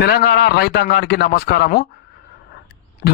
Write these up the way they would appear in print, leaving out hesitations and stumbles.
తెలంగాణ రైతాంగానికి నమస్కారము.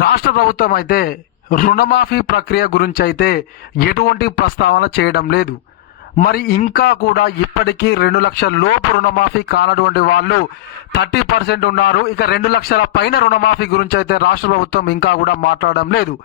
రాష్ట్ర ప్రభుత్వం అయితే రుణమాఫీ ప్రక్రియ గురించి అయితే ఎటువంటి ప్రస్తావన చేయడం లేదు. మరి ఇంకా కూడా ఇప్పటికీ 2 లక్షల లోపు రుణమాఫీ కానటువంటి వాళ్ళు 30% ఉన్నారు. ఇక 2 లక్షల పైన రుణమాఫీ గురించి అయితే రాష్ట్ర ప్రభుత్వం ఇంకా కూడా మాట్లాడడం లేదు.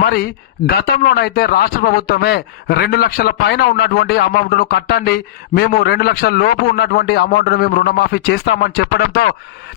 మరి గతంలోనైతే రాష్ట్ర ప్రభుత్వమే 2 లక్షల పైన ఉన్నటువంటి అమౌంట్ను కట్టండి, మేము 2 లక్షల లోపు ఉన్నటువంటి అమౌంట్ను మేము రుణమాఫీ చేస్తామని చెప్పడంతో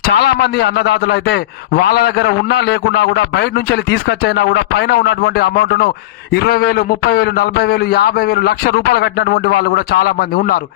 చాలామంది అన్నదాతలు అయితే వాళ్ళ దగ్గర ఉన్నా లేకున్నా కూడా బయట నుంచి వెళ్ళి తీసుకొచ్చైనా కూడా పైన ఉన్నటువంటి అమౌంట్ను 20,000, 30,000, 40,000, 50,000, లక్ష రూపాయలు కట్టినటువంటి వాళ్ళు కూడా చాలామంది ఉన్నారు.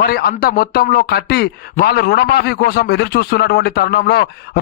మరి అంత మొత్తంలో కట్టి వాళ్ళు రుణమాఫీ కోసం ఎదురు చూస్తున్నటువంటి తరుణంలో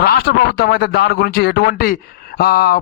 రాష్ట్ర ప్రభుత్వం అయితే దాని గురించి ఎటువంటి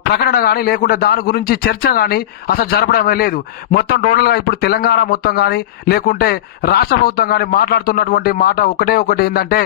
ప్రకటన కానీ లేకుంటే దాని గురించి చర్చ కానీ అసలు జరపడమే లేదు. మొత్తం టోటల్గా ఇప్పుడు తెలంగాణ మొత్తం కానీ లేకుంటే రాష్ట్ర ప్రభుత్వం కానీ మాట్లాడుతున్నటువంటి మాట ఒకటి ఏంటంటే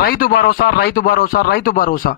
రైతు భరోసా, రైతు భరోసా, రైతు భరోసా,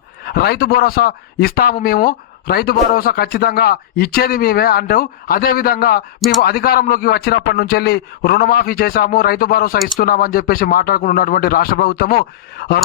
రైతు భరోసా ఇస్తాము మేము, రైతు భరోసా ఖచ్చితంగా ఇచ్చేది మేమే అంటూ, అదేవిధంగా మేము అధికారంలోకి వచ్చినప్పటి నుంచి వెళ్ళి రుణమాఫీ చేశాము, రైతు భరోసా ఇస్తున్నామని చెప్పేసి మాట్లాడుకుంటున్నటువంటి రాష్ట్ర ప్రభుత్వము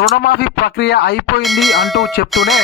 రుణమాఫీ ప్రక్రియ అయిపోయింది అంటూ చెప్తూనే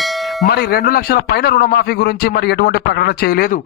మరి 2 లక్షల పైన రుణమాఫీ గురించి మరి ఎటువంటి ప్రకటన చేయలేదు.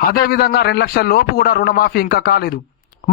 అదేవిధంగా 2 లక్షల లోపు కూడా రుణమాఫీ ఇంకా కాలేదు.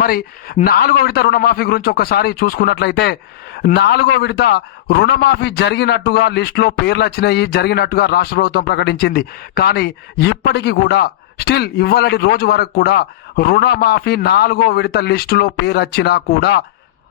మరి 4వ విడత రుణమాఫీ గురించి ఒకసారి చూసుకున్నట్లయితే 4వ విడత రుణమాఫీ జరిగినట్టుగా లిస్టులో పేర్లు వచ్చినాయి, జరిగినట్టుగా రాష్ట్ర ప్రభుత్వం ప్రకటించింది. కానీ ఇప్పటికీ కూడా స్టిల్ ఇవ్వాలటి రోజు వరకు కూడా రుణమాఫీ 4వ విడత లిస్టులో పేరు వచ్చినా కూడా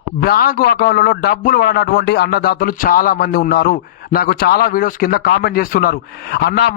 బ్యాంకు అకౌంట్లలో డబ్బులు పడినటువంటి అన్నదాతలు చాలా మంది ఉన్నారు. నాకు చాలా వీడియోస్ కింద కామెంట్ చేస్తున్నారు, అన్న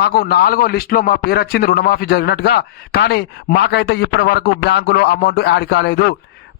మాకు 4వ లిస్టులో మా పేరు వచ్చింది రుణమాఫీ జరిగినట్టుగా, కానీ మాకైతే ఇప్పటి వరకు బ్యాంకులో అమౌంట్ యాడ్ కాలేదు.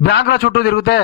బ్యాంకుల చుట్టూ తిరిగితే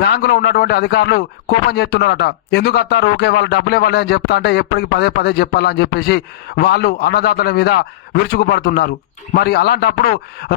బ్యాంకులో ఉన్నటువంటి అధికారులు కోపం చేస్తున్నారట. ఎందుకు వస్తారు, ఓకే వాళ్ళు డబ్బులు ఇవ్వాలి అని చెప్తా అంటే ఎప్పటికీ పదే చెప్పాలని చెప్పేసి వాళ్ళు అన్నదాతల మీద విరుచుకుపడుతున్నారు. మరి అలాంటప్పుడు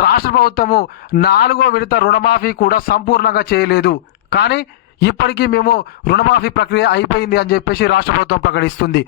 రాష్ట్ర ప్రభుత్వము 4వ విడత రుణమాఫీ కూడా సంపూర్ణంగా చేయలేదు, కానీ ఇప్పటికీ మేము రుణమాఫీ ప్రక్రియ అయిపోయింది అని చెప్పేసి రాష్ట్ర ప్రభుత్వం ప్రకటిస్తుంది.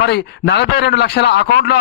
మరి 42 లక్షల అకౌంట్ల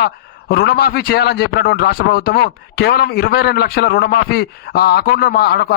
రుణమాఫీ చేయాలని చెప్పినటువంటి రాష్ట్ర ప్రభుత్వము కేవలం 22 లక్షల రుణమాఫీ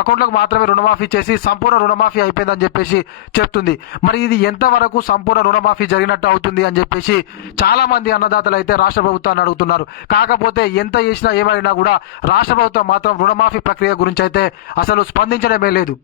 అకౌంట్లకు మాత్రమే రుణమాఫీ చేసి సంపూర్ణ రుణమాఫీ అయిపోయిందని చెప్పేసి చెప్తుంది. మరి ఇది ఎంతవరకు సంపూర్ణ రుణమాఫీ జరిగినట్టు అవుతుంది అని చెప్పేసి చాలా మంది అన్నదాతలు అయితే రాష్ట్ర ప్రభుత్వాన్ని అడుగుతున్నారు. కాకపోతే ఎంత చేసినా ఏమైనా కూడా రాష్ట్ర ప్రభుత్వం మాత్రం రుణమాఫీ ప్రక్రియ గురించి అయితే అసలు స్పందించడమే లేదు.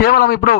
కేవలం ఇప్పుడు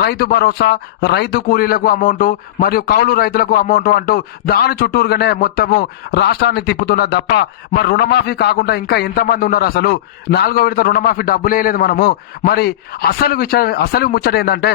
రైతు భరోసా, రైతు కూలీలకు అమౌంట్ మరియు కౌలు రైతులకు అమౌంట్ అంటూ దాని చుట్టూరుగానే మొత్తము రాష్ట్రాన్ని తిప్పుతున్న తప్ప మరి రుణమాఫీ కాకుండా ఇంకా ఎంతమంది ఉన్నారు? అసలు 4వ విడత రుణమాఫీ డబ్బులే లేదు మనము. మరి అసలు ముచ్చట ఏంటంటే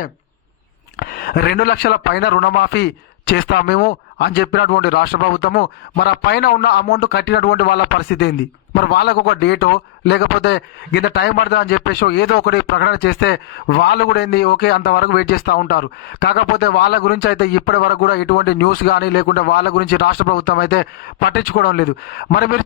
2 లక్షల పైన రుణమాఫీ చేస్తాం మేము అని చెప్పినటువంటి రాష్ట్ర ప్రభుత్వము మరి ఆ పైన ఉన్న అమౌంట్ కట్టినటువంటి వాళ్ళ పరిస్థితి ఏంది? మరి వాళ్ళకు ఒక డేటో లేకపోతే ఇంత టైం పడుతుంది అని చెప్పేసి ఏదో ఒకటి ప్రకటన చేస్తే వాళ్ళు కూడా ఏంది ఓకే అంతవరకు వెయిట్ చేస్తూ ఉంటారు. కాకపోతే వాళ్ళ గురించి అయితే ఇప్పటి వరకు కూడా ఎటువంటి న్యూస్ కానీ లేకుంటే వాళ్ళ గురించి రాష్ట్ర ప్రభుత్వం అయితే పట్టించుకోవడం లేదు. మరి మీరు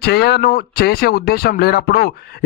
చేసే ఉద్దేశం లేనప్పుడు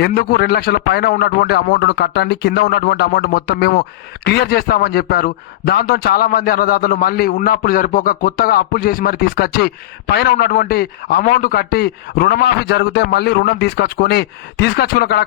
ఎందుకు 2 లక్షల పైన ఉన్నటువంటి అమౌంట్ను కట్టండి, కింద ఉన్నటువంటి అమౌంట్ మొత్తం మేము క్లియర్ చేస్తామని చెప్పారు. దాంతో చాలా మంది అన్నదాతలు మళ్ళీ ఉన్న అప్పులు సరిపోక కొత్తగా అప్పులు చేసి మరి తీసుకొచ్చి పైన ఉన్నటువంటి అమౌంట్ కట్టి రుణమాఫీ జరిగితే మళ్ళీ రుణం తీసుకొచ్చుకున్న కాడ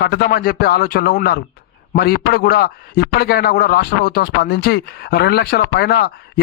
కట్టుతామని చెప్పి ఆలోచనలో ఉన్నారు. మరి ఇప్పటికైనా కూడా రాష్ట్ర ప్రభుత్వం స్పందించి 2 లక్షల పైన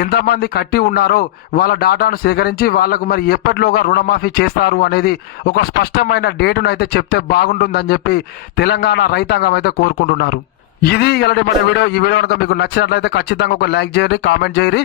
ఎంతమంది కట్టి ఉన్నారో వాళ్ళ డాటాను సేకరించి వాళ్ళకు మరి ఎప్పటిలోగా రుణమాఫీ చేస్తారు అనేది ఒక స్పష్టమైన డేటును అయితే చెప్తే బాగుంటుందని చెప్పి తెలంగాణ రైతాంగం అయితే కోరుకుంటున్నారు. ఇది ఇలాంటి మన వీడియో. ఈ వీడియో కనుక మీకు నచ్చినట్లయితే ఖచ్చితంగా ఒక లైక్ చేయండి, కామెంట్ చేయండి.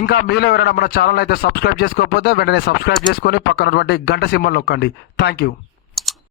ఇంకా మీలో ఎవరైనా మన ఛానల్ అయితే సబ్స్క్రైబ్ చేసుకోకపోతే వెంటనే సబ్స్క్రైబ్ చేసుకొని పక్కనటువంటి గంట సింబల్ నొక్కండి. Thank you.